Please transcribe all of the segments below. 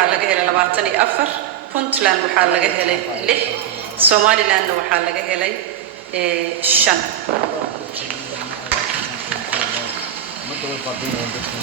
waxaa laga helay 24 Puntland waxaa laga helay 6 Somaliland waxaa laga helay 5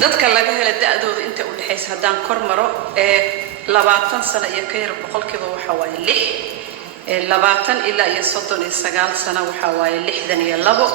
dadka laga helay da'dooda inta u dhaxaysa hadaan kor maro 20 sano iyo ka yar boqolkiiba waxa waaye 6 20 ilaa iyo 39 sano waxa waaye 62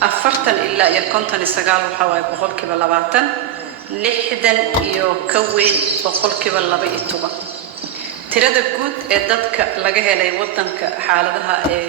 40 ilaa iyo 59 waxa waaye boqolkiiba 20 60 iyo ka weyn boqolkiiba 12 tirada guud ee dadka laga helay wadanka xaaladaha ee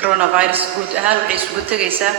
coronavirus guud ahaan waxay isugu tagaysaa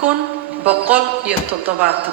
1,170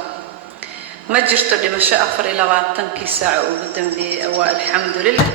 ma jirto dhimasho 24 saac ugu dambeeyay waa alxamdulillah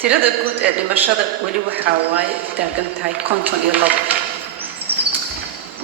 tirada guud ee dhimashada wali waxa waaye taagan tahay 52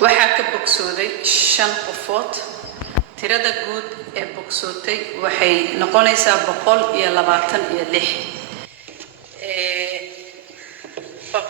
waxaa ka bogsooday 5 qofood tirada guud ee bogsootay waxay noqonaysaa 126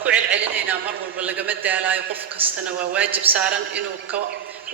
ku celcelinayna mar walba laga madaalaayo qof kastana waa waajib saaran inuu ka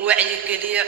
wacyi geliyo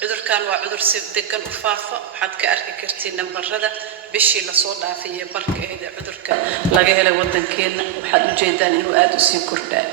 cudurkan waa cudur si degan u faafa waxaad ka arki kartiin nambarada bishii la soo dhaafay ee barkeeda cudurka laga helay wadankeena waxaad u jeedaan inuu aad u sii kordhay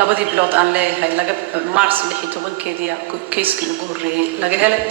labadii bilood aan leeyahay laga Mars 16keedii case-kii ugu horeeyay laga helay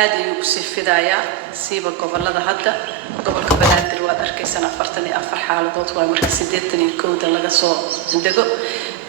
aad ayuu ku sii fidayaa siiba gobolada hadda gobolka Banaadir waad arkaysan 44 xaaladood waa markii 81 laga soo indhago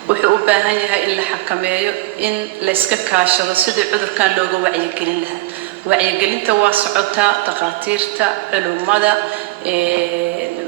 wuxuu u baahan yahay in la xakameeyo in la iska kaashado sidii cudurkan looga wacyi gelin lahaa wacyigelinta waa socotaa dhaqaatiirta culimada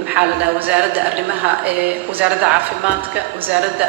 maxaa la dhahaa wasaaradda arrimaha wasaaradda caafimaadka wasaaradda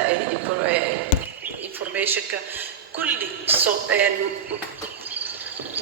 informationka kulli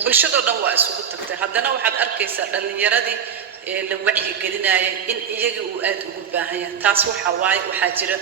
bulshada dhan waa isugu tagtay haddana waxaad arkaysaa dhalinyaradii la wacyi gelinayay in iyaga uu aad ugu baahan yahay taas waxa waaye waxaa jira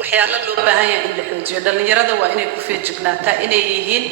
waxyaalo loo baahan yahay in la xoojiyo dhalinyarada waa inay ku feejignaataa inay yihiin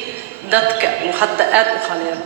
dadka hadda aad u khaleero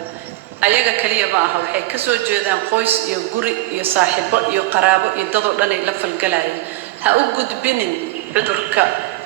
ayaga kaliya ma aha waxay ka soo jeedaan qoys iyo guri iyo saaxiibo iyo qaraabo iyo dad oo dhan ay la falgalayaan ha u gudbinin cudurka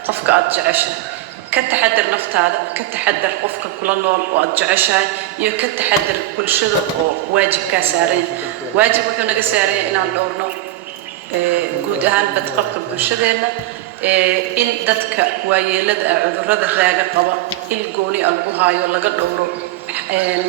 qofka aad jeceshahay ka taxadar naftaada ka taxadar qofka kula nool oo aad jeceshahay iyo ka taxadar bulshada oo waajibka saaran waajib wuxuu naga saaran inaan dhowrno guud ahaan badqabka bulshadeena in dadka waayeelada cudurrada raaga qaba il gooni lagu haayo laga dhowro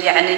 yani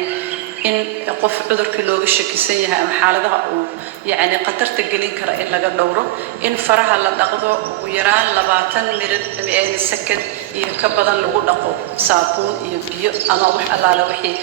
in qof cudurka looga shakisan yahay ama xaaladaha uu yani qatarta gelin kara in laga dhowro in faraha la dhaqdo ugu yaraan 20 second iyo ka badan lagu dhaqo saabuun iyo biyo ama wax allaala wixii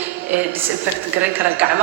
disinfect garan kara gacmaha